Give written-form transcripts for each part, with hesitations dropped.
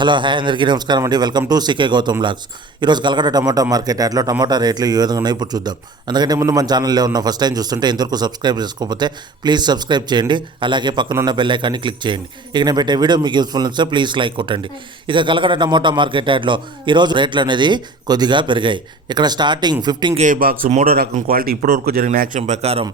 Hello hi అందరికీ నమస్కారం అండి. Welcome to C K Gautam blogs. ఈరోజు కలకట్ట టమాటా మార్కెట్ యాడ్లో టమాటా రేట్లు ఏ విధంగా ఉన్నాయి ఇప్పుడు చూద్దాం. అందుకంటే ముందు మన ఛానల్లో ఉన్న ఫస్ట్ టైం చూస్తుంటే ఇంతవరకు సబ్స్క్రైబ్ చేసుకోకపోతే ప్లీజ్ సబ్స్క్రైబ్ చేయండి. అలాగే పక్కనున్న బెల్ ఐకాన్ని క్లిక్ చేయండి. ఇక నేను పెట్టే వీడియో మీకు యూస్ఫుల్ ఉంటే ప్లీజ్ లైక్ కొట్టండి. ఇక కలకట్ట టమాటా మార్కెట్ యాడ్లో ఈరోజు రేట్లు అనేది కొద్దిగా పెరిగాయి. ఇక్కడ స్టార్టింగ్ 15 kg బాక్స్ మూడో రకం క్వాలిటీ ఇప్పటి వరకు జరిగిన యాక్షన్ ప్రకారం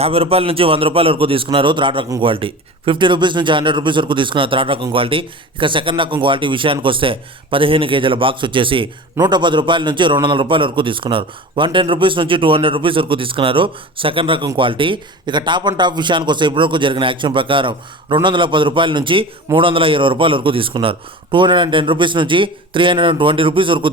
50 రూపాయల నుంచి 100 రూపాయల వరకు తీసుకున్నారు థర్డ్ రకం క్వాలిటీ. 50 రూపీస్ నుంచి 100 రూపీస్ వరకు తీసుకున్న థర్డ్ రకం క్వాలిటీ. ఇక సెకండ్ రకం క్వాలిటీ విషయానికి వస్తే 15 kgల బాక్స్ వచ్చేసి 110 రూపాయల నుంచి 200 రూపాయల వరకు తీసుకున్నారు. 110 రూపీస్ నుంచి 200 రూపీస్ వరకు తీసుకున్నారు సెకండ్ రకం క్వాలిటీ. ఇక టాప్ అండ్ టాప్ విషయానికి వస్తే ఇప్పటివరకు జరిగిన యాక్షన్ ప్రకారం 210 రూపాయల నుంచి 320 రూపాయల వరకు తీసుకున్నారు. 210 రూపీస్ నుంచి 320 రూపీస్ వరకు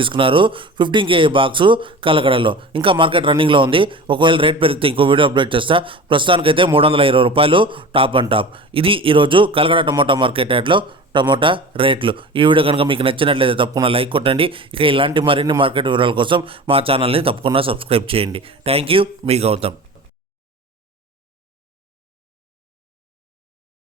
తీసుకున్నారు 15 kg బాక్సు కలకడలో. ఇంకా మార్కెట్ రన్నింగ్లో ఉంది. ఒకవేళ రేట్ పెరిగితే ఇంకో వీడియో అప్డేట్ చేస్తా. ప్రస్తుతానికైతే 320 రూపాయలు టాప్ అండ్ టాప్. ఇది ఈరోజు కలకడ టమోటా మార్కెట్ యాడ్లో టమోటా రేట్లు. ఈ వీడియో కనుక మీకు నచ్చినట్లయితే తప్పకుండా లైక్ కొట్టండి. ఇక ఇలాంటి మరిన్ని మార్కెట్ వివరాల కోసం మా ఛానల్ని తప్పకుండా సబ్స్క్రైబ్ చేయండి. థ్యాంక్ యూ, మీ గౌతమ్.